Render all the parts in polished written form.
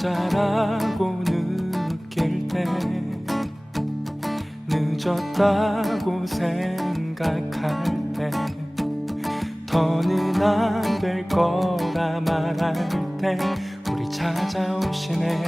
혼자라고 느낄 때, 늦었다고 생각할 때, 더는 안 될 거라 말할 때 우리 찾아오시네.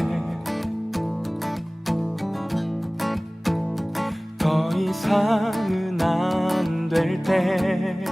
더 이상은 안 될 때,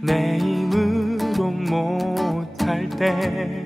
내 힘으로 못할 때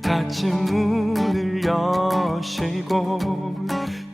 닫힌 문을 여시고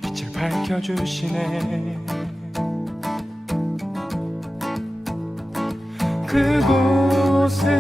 빛을 밝혀주시네. 그곳은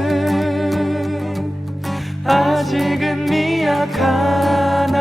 아직은 미약하나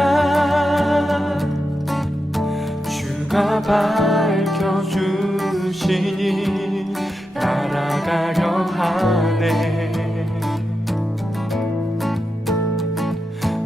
주가 밝혀주시니 따라가려 하네.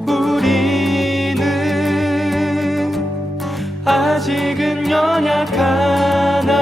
우리는 아직은 연약하나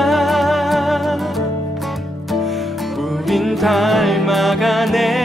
우린 닮아가네.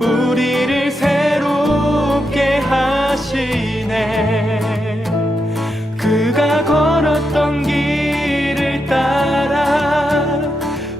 우리를 새롭게 하시네. 그가 걸었던 길을 따라,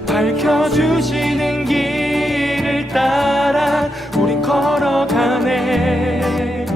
밝혀주시는 길을 따라 우린 걸어가네.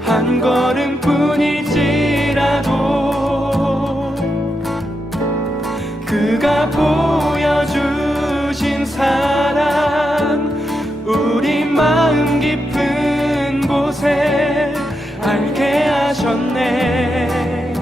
한 걸음뿐일지라도 그가 보여주신 사랑, 우리 마음 깊은 곳에 알게 하셨네.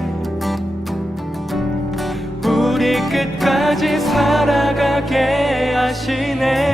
우리 끝까지 살아가게 하시네.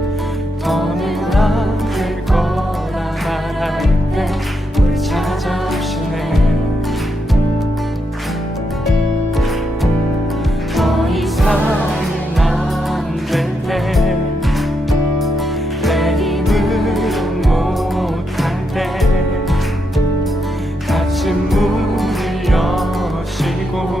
문을 여시고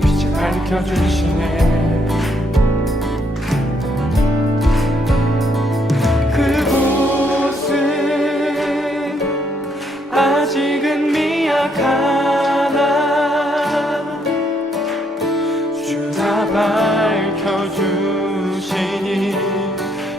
빛을 밝혀주시네. 그곳은 아직은 미약하나 주가 밝혀주시니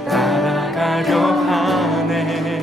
따라가려 하네.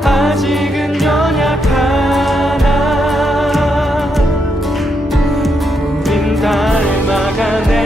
아직은 연약하나 우린 닮아가네.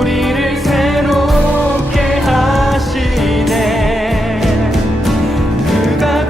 우리를 새롭게 하시네. 그가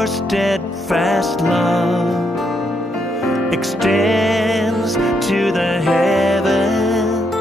Your steadfast love extends to the heavens.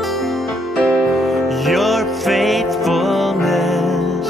Your faithfulness,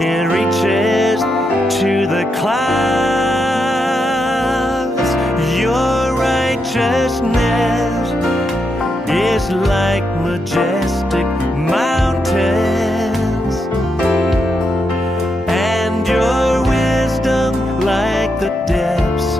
it reaches to the clouds. Your righteousness is like majestic mountains, and your wisdom like the depths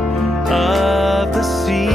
of the sea.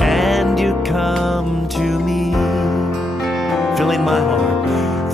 And you come to me, filling my heart,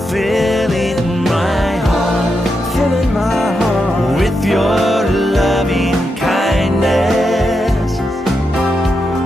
filling my heart, filling my heart with your loving kindness.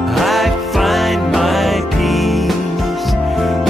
I find my peace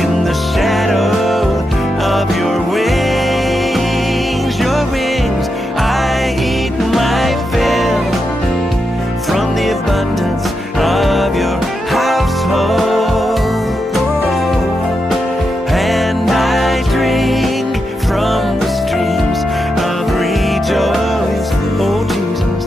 in the shadow of your wings. Your wings, I eat my fill from the abundance of your household, and I drink from the streams of rejoice. Oh Jesus,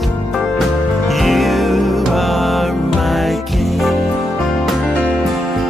you are my King.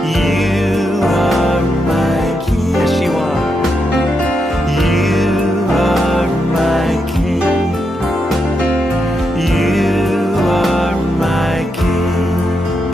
You are my King. Yes, you are. You are my King. You are my King.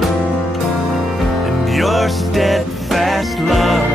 And your steadfast love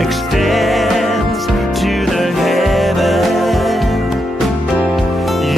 extends to the heaven.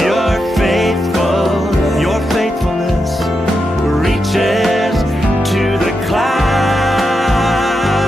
Your faithfulness reaches to the clouds.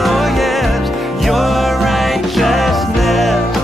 Oh yes, your righteousness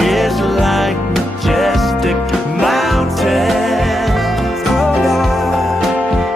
is like majestic mountains. Oh God,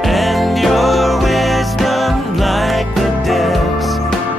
and your wisdom like the depths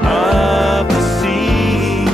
of the sea.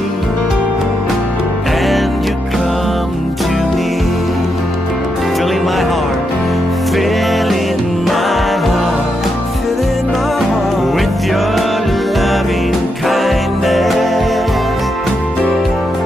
And you come to me, filling my heart, filling my heart, filling my heart with your loving kindness.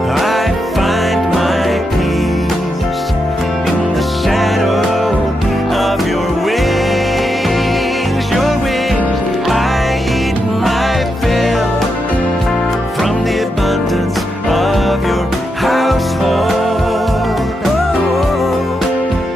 I find my peace in the shadow of your wings. Your wings, I eat my fill from the abundance of your household,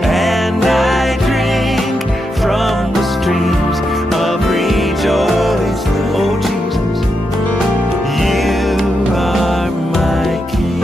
and I drink from the streams of rejoice. Oh Jesus, you are my King.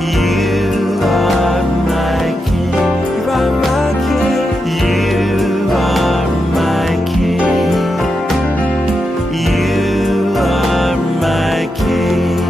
You are my King. You are my King. You are my King. You are my King.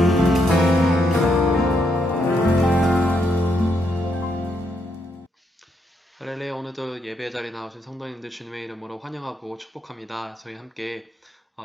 할렐루야. 오늘도 예배 자리에 나오신 성도님들 주님의 이름으로 환영하고 축복합니다. 저희 함께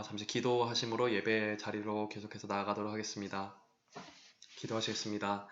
잠시 기도하심으로 예배 자리로 계속해서 나아가도록 하겠습니다. 기도하시겠습니다.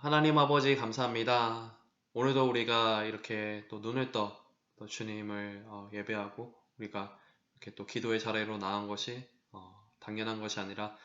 하나님 아버지 감사합니다. 오늘도 우리가 이렇게 또 눈을 떠 또 주님을 예배하고 우리가 이렇게 또 기도의 자리로 나온 것이 당연한 것이 아니라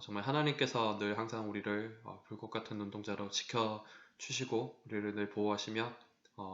정말 하나님께서 늘 항상 우리를 불꽃 같은 눈동자로 지켜주시고 우리를 늘 보호하시며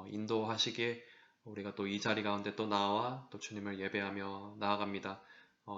인도하시기에 우리가 또 이 자리 가운데 또 나와 또 주님을 예배하며 나아갑니다.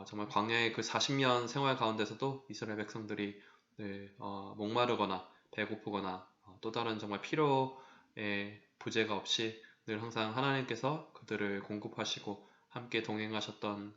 정말 광야의 그 40년 생활 가운데서도 이스라엘 백성들이 늘 목마르거나 배고프거나 또 다른 정말 필요의 부재가 없이 늘 항상 하나님께서 그들을 공급하시고 함께 동행하셨던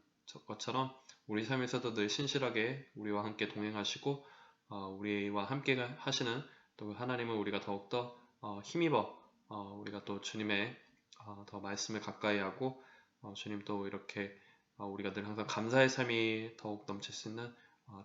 것처럼 우리 삶에서도 늘 신실하게 우리와 함께 동행하시고 우리와 함께 하시는 또 하나님을 우리가 더욱더 힘입어 우리가 또 주님의 더 말씀을 가까이 하고 주님 또 이렇게 우리가 늘 항상 감사의 삶이 더욱 넘칠 수 있는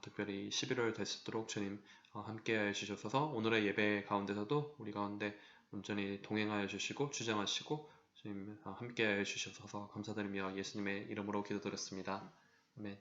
특별히 11월 될 수 있도록 주님 함께하여 주셔서 오늘의 예배 가운데서도 우리 가운데 온전히 동행하여 주시고 주장하시고 주님 함께하여 주셔서 감사드리며 예수님의 이름으로 기도드렸습니다. 아멘.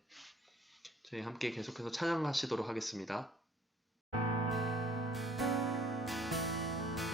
저희 함께 계속해서 찬양하시도록 하겠습니다.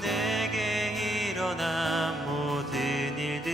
내게 일어난 모든 일들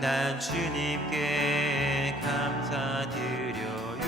난 주님께 감사드려요.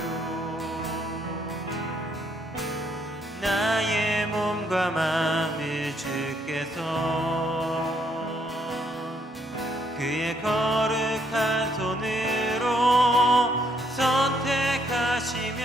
눈과 마음을 주께서 그의 거룩한 손으로 선택하시며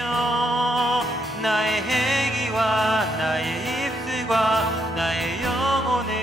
나의 행위와 나의 입술과 나의 영혼을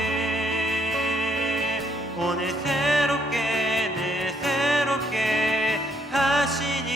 오늘 새롭게 늘 새롭게 하시니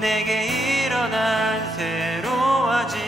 내게 일어난 새로워진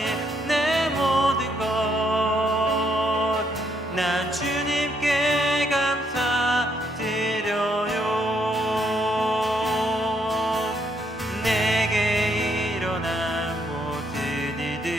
내 모든 것 난 주님께 감사드려요. 내게 일어난 모든 일들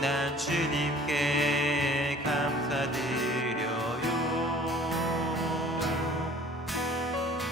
난 주님께 감사드려요.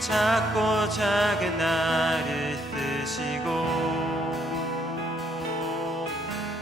작고 작은 나를 쓰시고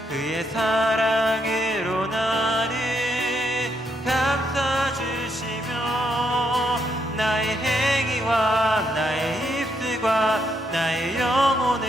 그의 사랑으로 나를 감싸주시며 나의 행위와 나의 입술과 나의 영혼을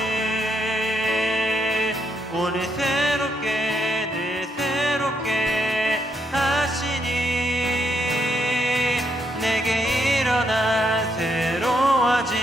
오늘 새롭게 늘 새롭게 하시니 내게 일어난 새로워진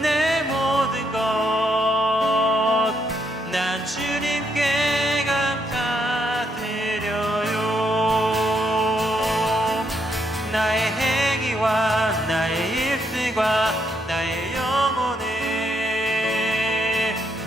내 모든 것 난 주님께 감사드려요. 나의 행위와 나의 입술과 나의 영혼을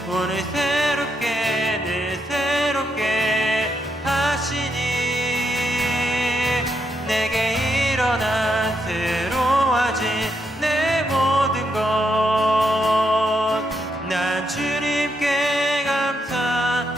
오늘 새롭게 늘 새롭게 하시니 내게 일어난 새로워진 내 모든 것 난 주님께 감사드려요.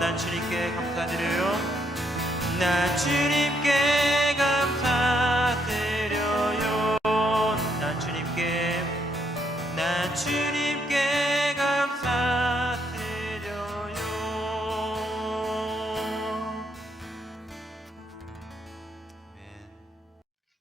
난 주님께 감사드려요. 난 주님께 감사드려요. 난 주님께 감사드려요.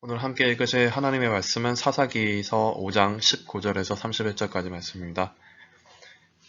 오늘 함께 읽으실 하나님의 말씀은 사사기서 5장 19절에서 31절까지 말씀입니다.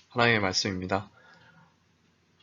하나님의 말씀입니다.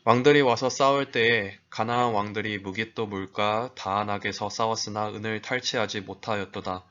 왕들이 와서 싸울 때에 가나안 왕들이 무깃도 물가 다안악에서 싸웠으나 은을 탈취하지 못하였도다.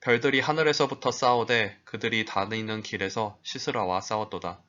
별들이 하늘에서부터 싸우되 그들이 다니는 길에서 시스라와 싸웠도다.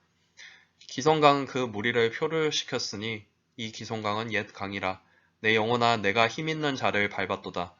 기송강은 그 무리를 표류시켰으니 이 기송강은 옛 강이라 내 영혼아 내가 힘있는 자를 밟았도다.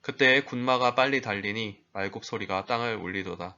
그때에 군마가 빨리 달리니 말굽 소리가 땅을 울리도다.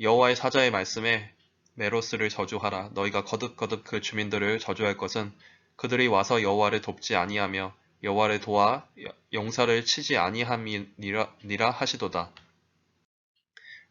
여호와의 사자의 말씀에 메로스를 저주하라. 너희가 거듭거듭 그 주민들을 저주할 것은 그들이 와서 여호와를 돕지 아니하며 여호와를 도와 용사를 치지 아니함이니라 하시도다.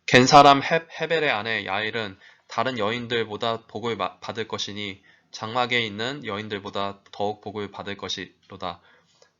겐 사람 헤벨의 아내 야일은 다른 여인들보다 복을 받을 것이니 장막에 있는 여인들보다 더욱 복을 받을 것이로다.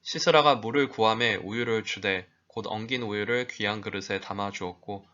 시스라가 물을 구함에 우유를 주되 곧 엉긴 우유를 귀한 그릇에 담아 주었고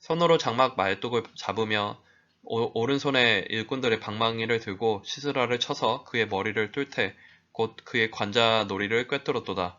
손으로 장막 말뚝을 잡으며 오른손에 일꾼들의 방망이를 들고 시스라를 쳐서 그의 머리를 뚫되 곧 그의 관자놀이를 꿰뚫었도다.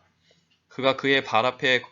그가 그의 발 앞에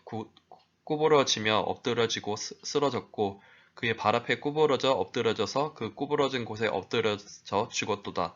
구부러지며 엎드러지고 쓰러졌고 그의 발 앞에 구부러져 엎드러져서 그 구부러진 곳에 엎드러져 죽었도다.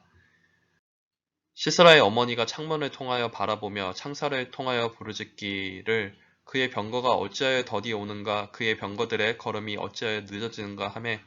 시스라의 어머니가 창문을 통하여 바라보며 창살을 통하여 부르짖기를 그의 병거가 어찌하여 더디 오는가 그의 병거들의 걸음이 어찌하여 늦어지는가 하매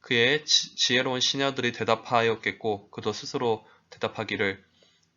그의 지혜로운 시녀들이 대답하였겠고 그도 스스로 대답하기를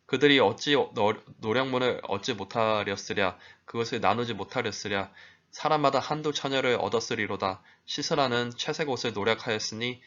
그들이 어찌 노량문을 얻지 못하렸으랴 그것을 나누지 못하렸으랴 사람마다 한두 처녀를 얻었으리로다. 시스라는 채색 옷을 노략하였으니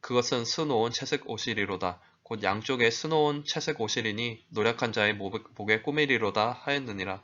그것은 수놓은 채색 옷이리로다. 곧 양쪽에 수놓은 채색 옷이리니 노략한 자의 목에 꾸미리로다 하였느니라.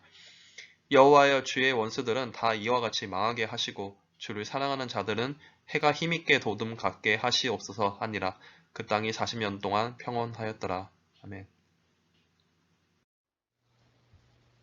여호와여 주의 원수들은 다 이와 같이 망하게 하시고 주를 사랑하는 자들은 해가 힘있게 도둠 갖게 하시옵소서 하니라. 그 땅이 40년 동안 평온하였더라. 아멘.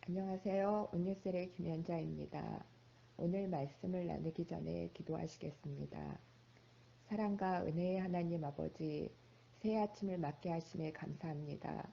안녕하세요. 온뉴스의 김연자입니다. 오늘 말씀을 나누기 전에 기도하시겠습니다. 사랑과 은혜의 하나님 아버지, 새 아침을 맞게 하심에 감사합니다.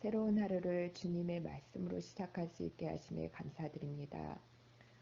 새로운 하루를 주님의 말씀으로 시작할 수 있게 하심에 감사드립니다.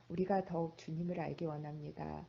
우리가 더욱 주님을 알기 원합니다.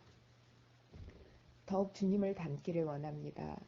더욱 주님을 닮기를 원합니다.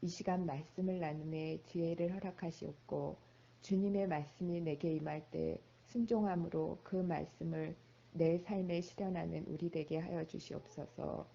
이 시간 말씀을 나눔에 지혜를 허락하시옵고 주님의 말씀이 내게 임할 때 순종함으로 그 말씀을 내 삶에 실현하는 우리 되게 하여 주시옵소서.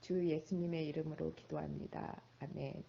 주 예수님의 이름으로 기도합니다. 아멘.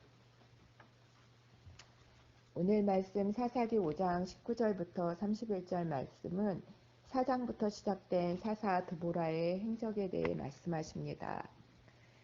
오늘 말씀 사사기 5장 19절부터 31절 말씀은 4장부터 시작된 사사 드보라의 행적에 대해 말씀하십니다.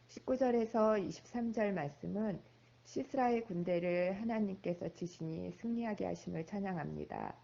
19절에서 23절 말씀은 시스라의 군대를 하나님께서 치시니 승리하게 하심을 찬양합니다.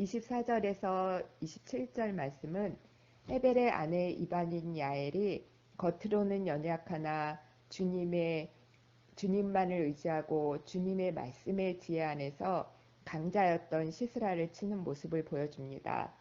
24절에서 27절 말씀은 헤벨의 아내 이방인 야엘이 겉으로는 연약하나 주님만을 의지하고 주님의 말씀의 지혜 안에서 강자였던 시스라를 치는 모습을 보여줍니다.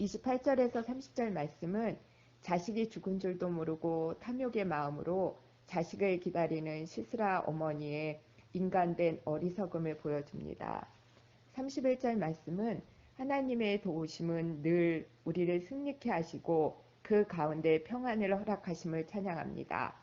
28절에서 30절 말씀은 자식이 죽은 줄도 모르고 탐욕의 마음으로 자식을 기다리는 시스라 어머니의 인간된 어리석음을 보여줍니다. 31절 말씀은 하나님의 도우심은 늘 우리를 승리케 하시고 그 가운데 평안을 허락하심을 찬양합니다.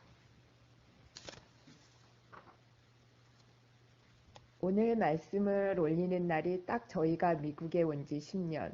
오늘 말씀을 올리는 날이 딱 저희가 미국에 온 지 10년,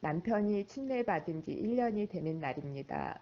남편이 침례받은 지 1년이 되는 날입니다.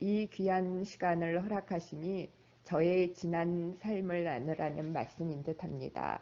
이 귀한 시간을 허락하시니 저의 지난 삶을 나누라는 말씀인 듯합니다.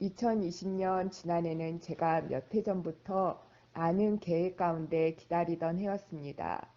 2020년 지난해는 제가 몇 해 전부터 많은 계획 가운데 기다리던 해였습니다.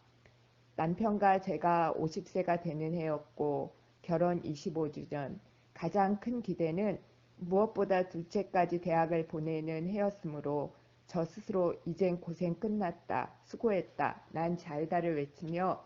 남편과 제가 50세가 되는 해였고 결혼 25주년, 가장 큰 기대는 무엇보다 둘째까지 대학을 보내는 해였으므로 저 스스로 이젠 고생 끝났다, 수고했다, 난 잘다를 외치며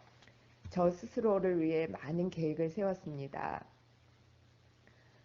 저 스스로를 위해 많은 계획을 세웠습니다.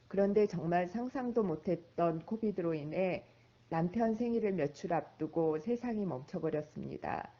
그런데 정말 상상도 못했던 코비드로 인해 남편 생일을 며칠 앞두고 세상이 멈춰버렸습니다.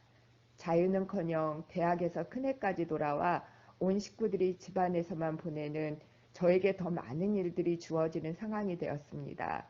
자유는커녕 대학에서 큰애까지 돌아와 온 식구들이 집안에서만 보내는 저에게 더 많은 일들이 주어지는 상황이 되었습니다.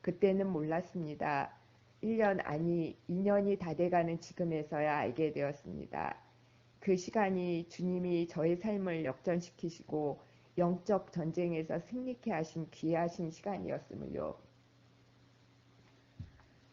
그때는 몰랐습니다. 1년 아니 2년이 다 돼가는 지금에서야 알게 되었습니다. 그 시간이 주님이 저의 삶을 역전시키시고 영적 전쟁에서 승리케 하신 귀하신 시간이었음을요.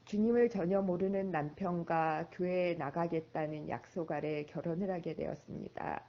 주님을 전혀 모르는 남편과 교회에 나가겠다는 약속 아래 결혼을 하게 되었습니다.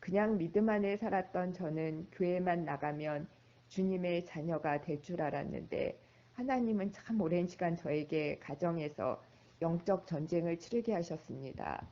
그냥 믿음 안에 살았던 저는 교회만 나가면 주님의 자녀가 될 줄 알았는데 하나님은 참 오랜 시간 저에게 가정에서 영적 전쟁을 치르게 하셨습니다.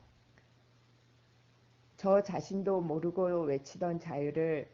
저 자신도 모르고 외치던 자유를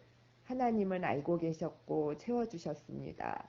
하나님은 알고 계셨고 채워주셨습니다.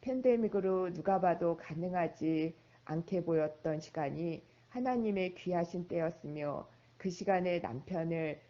팬데믹으로 누가 봐도 가능하지 않게 보였던 시간이 하나님의 귀하신 때였으며 그 시간에 남편을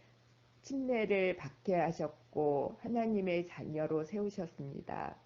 침례를 받게 하셨고 하나님의 자녀로 세우셨습니다.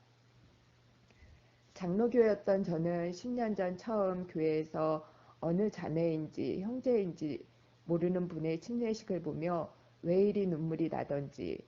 장로교였던 저는 10년 전 처음 교회에서 어느 자매인지 형제인지 모르는 분의 침례식을 보며 왜 이리 눈물이 나던지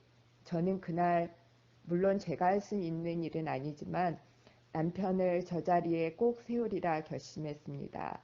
저는 그날 물론 제가 할 수 있는 일은 아니지만 남편을 저 자리에 꼭 세우리라 결심했습니다.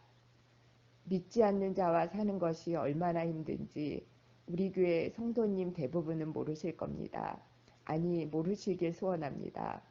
믿지 않는 자와 사는 것이 얼마나 힘든지 우리 교회 성도님 대부분은 모르실 겁니다. 아니 모르시길 소원합니다.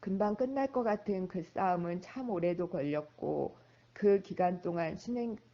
금방 끝날 것 같은 그 싸움은 참 오래도 걸렸고 그 기간 동안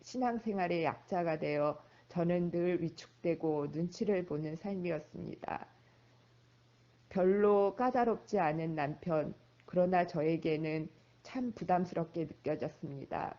신앙생활의 약자가 되어 저는 늘 위축되고 눈치를 보는 삶이었습니다. 별로 까다롭지 않은 남편, 그러나 저에게는 참 부담스럽게 느껴졌습니다.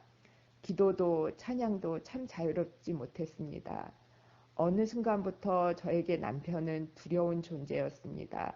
기도도 찬양도 참 자유롭지 못했습니다. 어느 순간부터 저에게 남편은 두려운 존재였습니다.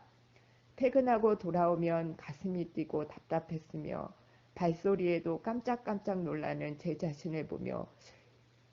퇴근하고 돌아오면 가슴이 뛰고 답답했으며 발소리에도 깜짝깜짝 놀라는 제 자신을 보며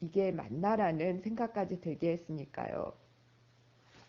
이게 맞나라는 생각까지 들게 했으니까요.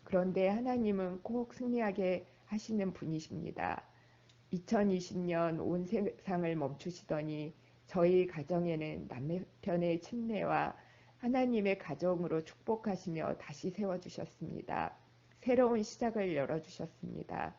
그런데 하나님은 꼭 승리하게 하시는 분이십니다. 2020년 온 세상을 멈추시더니 저희 가정에는 남편의 침례와 하나님의 가정으로 축복하시며 다시 세워주셨습니다. 새로운 시작을 열어주셨습니다.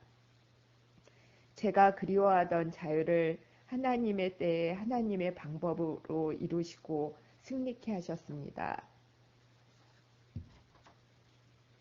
제가 그리워하던 자유를 하나님의 때에 하나님의 방법으로 이루시고 승리케 하셨습니다.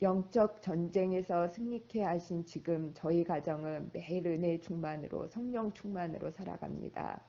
영적 전쟁에서 승리케 하신 지금 저희 가정은 매일 은혜 충만으로 성령 충만으로 살아갑니다.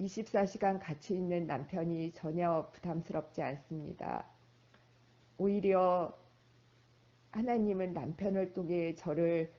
24시간 같이 있는 남편이 전혀 부담스럽지 않습니다. 오히려 하나님은 남편을 통해 저를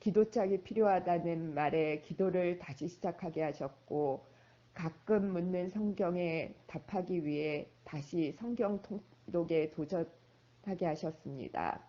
기도짝이 필요하다는 말에 기도를 다시 시작하게 하셨고 가끔 묻는 성경에 답하기 위해 다시 성경 통독에 도전하게 하셨습니다.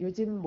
요즘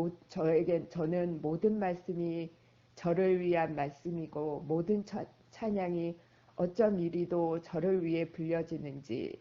저는 모든 말씀이 저를 위한 말씀이고 모든 찬양이 어쩜 이리도 저를 위해 불려지는지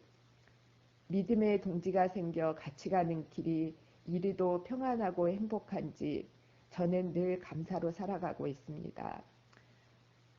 믿음의 동지가 생겨 같이 가는 길이 이리도 평안하고 행복한지 저는 늘 감사로 살아가고 있습니다.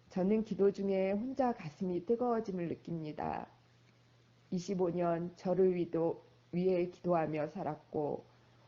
저는 기도 중에 혼자 가슴이 뜨거워짐을 느낍니다. 25년 저를 위해 기도하며 살았고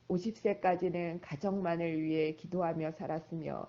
50세까지는 가정만을 위해 기도하며 살았으며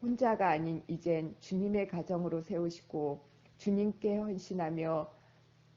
혼자가 아닌 이젠 주님의 가정으로 세우시고 주님께 헌신하며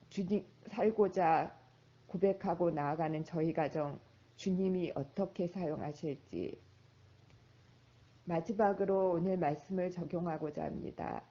주님 살고자 고백하고 나아가는 저희 가정 주님이 어떻게 사용하실지 마지막으로 오늘 말씀을 적용하고자 합니다.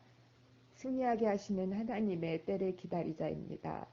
승리하게 하시는 하나님의 때를 기다리자입니다.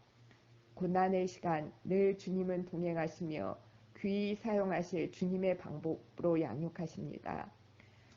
고난의 시간 늘 주님은 동행하시며 귀히 사용하실 주님의 방법으로 양육하십니다.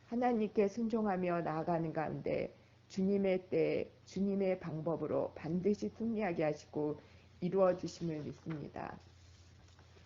하나님께 순종하며 나아가는 가운데 주님의 때, 주님의 방법으로 반드시 승리하게 하시고 이루어 주심을 믿습니다.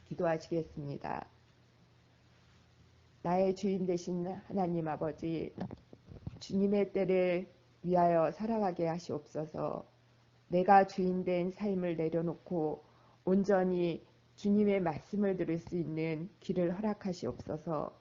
기도하시겠습니다. 나의 주인 되신 하나님 아버지, 주님의 때를 위하여 살아가게 하시옵소서. 내가 주인된 삶을 내려놓고 온전히 주님의 말씀을 들을 수 있는 길을 허락하시옵소서.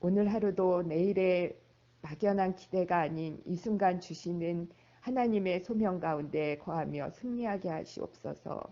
오늘 하루도 내일의 막연한 기대가 아닌 이 순간 주시는 하나님의 소명 가운데 거하며 승리하게 하시옵소서.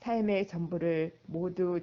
삶의 전부를 모두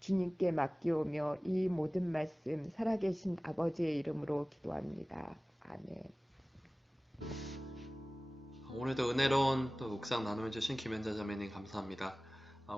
주님께 맡기오며 이 모든 말씀 살아계신 아버지의 이름으로 기도합니다. 아멘. 오늘도 은혜로운 또 묵상 나눔해 주신 김현자 자매님 감사합니다.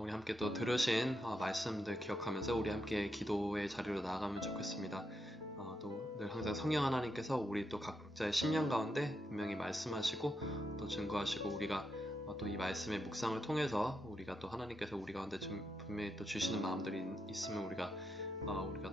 우리 함께 또 들으신 말씀들 기억하면서 우리 함께 기도의 자리로 나아가면 좋겠습니다. 또 늘 항상 성령 하나님께서 우리 또 각자의 심령 가운데 분명히 말씀하시고 또 증거하시고 우리가 또 이 말씀의 묵상을 통해서 우리가 또 하나님께서 우리 가운데 좀 분명히 또 주시는 마음들이 있으면 우리가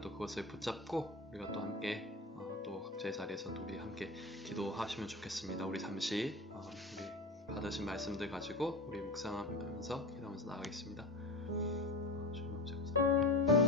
또 그것을 붙잡고 우리가 또 함께 또 각자의 자리에서 또 우리 함께 기도하시면 좋겠습니다. 우리 잠시 우리 받으신 말씀들 가지고 우리 묵상하면서 기도하면서 나가겠습니다. 주님 감사합니다.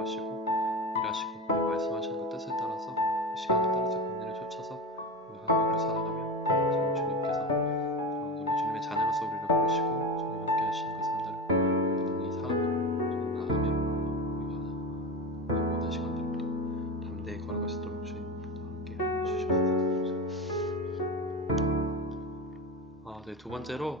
두 번째로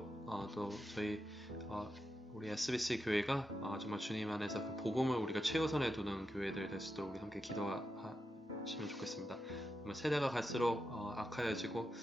또 저희 우리 SBC 교회가 정말 주님 안에서 그 복음을 우리가 최우선에 두는 교회들 될 수 있도록 우리 함께 기도하시면 좋겠습니다. 정말 세대가 갈수록 악하여지고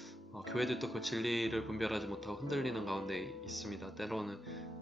교회들도 그 진리를 분별하지 못하고 흔들리는 가운데 있습니다. 때로는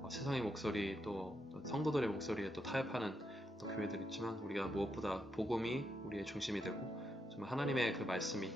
세상의 목소리 또 성도들의 목소리에 또 타협하는 또 교회들이 있지만 우리가 무엇보다 복음이 우리의 중심이 되고 정말 하나님의 그 말씀이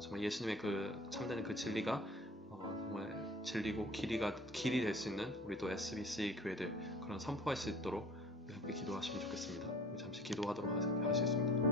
정말 예수님의 그 참되는 그 진리가 정말 진리고 길이 될 수 있는 우리 또 SBC 교회들 그런 선포할 수 있도록 우리 함께 기도하시면 좋겠습니다. 우리 잠시 기도하도록 하시겠습니다.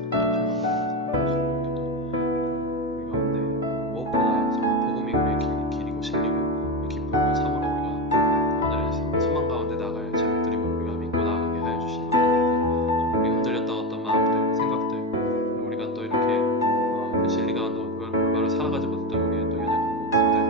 우리 가운데 무엇보다 정말 복음이 우리의 길이고 진리고 기쁨을 참으로 우리가 하늘의 소망 가운데 나갈 제목들이 우리가 믿고 나가게 하여 주시는 하나님, 우리가 흔들렸던 어떤 마음들, 생각들 우리가 또 이렇게 그 진리 가운데 올바로 살아가지 못했던 우리의 또 연약한 모습들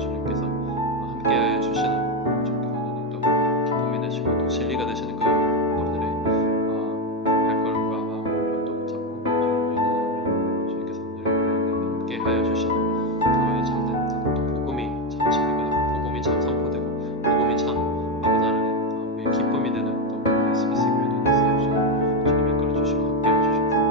주님께서 함께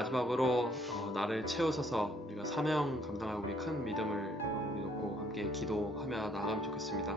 마지막으로 나를 채우소서 우리가 사명 감당할 우리 큰 믿음을 우리 놓고 함께 기도하며 나아가면 좋겠습니다.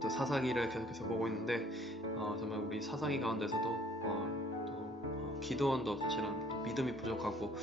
또 사사기를 계속해서 보고 있는데 정말 우리 사사기 가운데서도 기도원도 사실은 또 믿음이 부족하고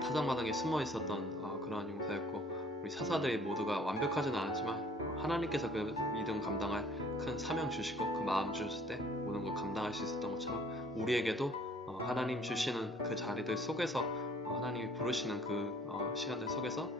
타작마당에 숨어 있었던 그러한 용사였고 우리 사사들이 모두가 완벽하지는 않았지만 하나님께서 그 믿음 감당할 큰 사명 주시고 그 마음 주셨을 때 모든 걸 감당할 수 있었던 것처럼 우리에게도 하나님 주시는 그 자리들 속에서 하나님이 부르시는 그 시간들 속에서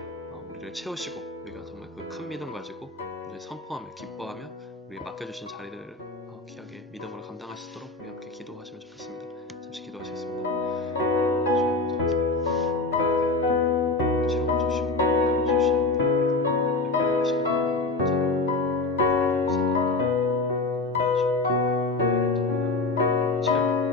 우리를 채우시고 우리가 정말 그 큰 믿음 가지고 이제 선포하며 기뻐하며 우리에게 맡겨주신 자리들을 귀하게 믿음으로 감당할 수 있도록 우리 함께 기도하시면 좋겠습니다. 잠시 기도하시겠습니다. 채워주시고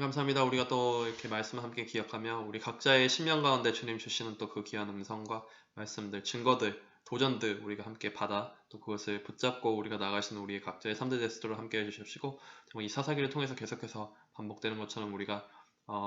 감사합니다. 우리가 또 이렇게 말씀을 함께 기억하며 우리 각자의 심령 가운데 주님 주시는 또 그 귀한 음성과 말씀들, 증거들, 도전들 우리가 함께 받아 또 그것을 붙잡고 우리가 나가시는 우리의 각자의 3대 데스토를 함께 해주십시고 정말 이 사사기를 통해서 계속해서 반복되는 것처럼 우리가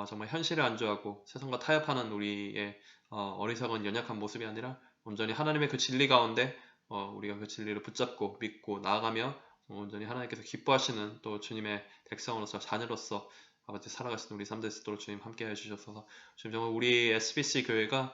정말 현실을 안주하고 세상과 타협하는 우리의 어리석은 연약한 모습이 아니라 온전히 하나님의 그 진리 가운데 우리가 그 진리를 붙잡고 믿고 나아가며 온전히 하나님께서 기뻐하시는 또 주님의 백성으로서 자녀로서 아버지 살아가시는 우리 3대 스토로 주님 함께 해주셔서 주님 정말 우리 SBC 교회가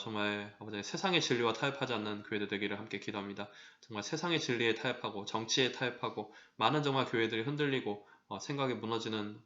정말 아버지 세상의 진리와 타협하지 않는 교회들 되기를 함께 기도합니다. 정말 세상의 진리에 타협하고 정치에 타협하고 많은 정말 교회들이 흔들리고 생각이 무너지는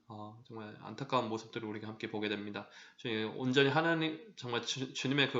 정말 안타까운 모습들을 우리가 함께 보게 됩니다. 주님 온전히 하나님 정말 주님의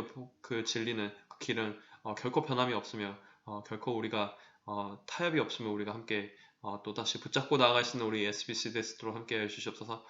그 진리는 그 길은 결코 변함이 없으며 결코 우리가 타협이 없으며 우리가 함께 또다시 붙잡고 나아가시는 우리 SBC 데스토로 함께 해주시옵소서.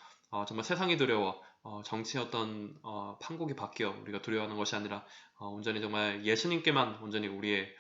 정말 세상이 두려워 정치의 어떤 판국이 바뀌어 우리가 두려워하는 것이 아니라 온전히 정말 예수님께만 온전히 우리의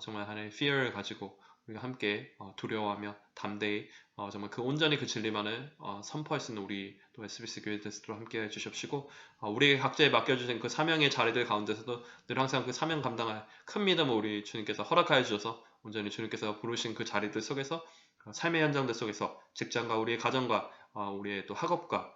정말 하나의 fear를 가지고 우리가 함께 두려워하며 담대히 정말 그 온전히 그 진리만을 선포할 수 있는 우리 또 SBC 교회 데스토로 함께 해주십시고 우리 각자에 맡겨주신 그 사명의 자리들 가운데서도 늘 항상 그 사명 감당할 큰 믿음을 우리 주님께서 허락하여 주셔서 온전히 주님께서 부르신 그 자리들 속에서 삶의 현장들 속에서 직장과 우리의 가정과 우리의 또 학업과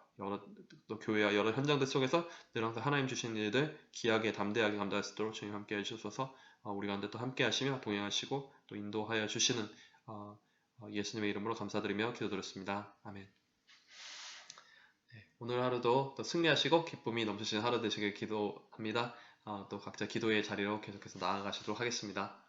또 교회와 여러 현장들 속에서 늘 항상 하나님 주신 일들 귀하게 담대하게 감당할 수 있도록 주님 함께 해주셔서 우리 가운데 또 함께 하시며 동행하시고 또 인도하여 주시는 예수님의 이름으로 감사드리며 기도드렸습니다. 아멘. 네, 오늘 하루도 또 승리하시고 기쁨이 넘치시는 하루 되시길 기도합니다. 또 각자 기도의 자리로 계속해서 나아가시도록 하겠습니다.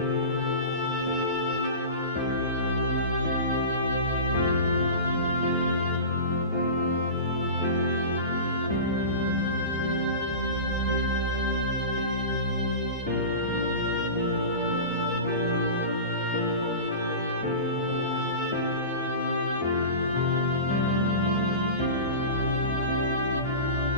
감사합니다.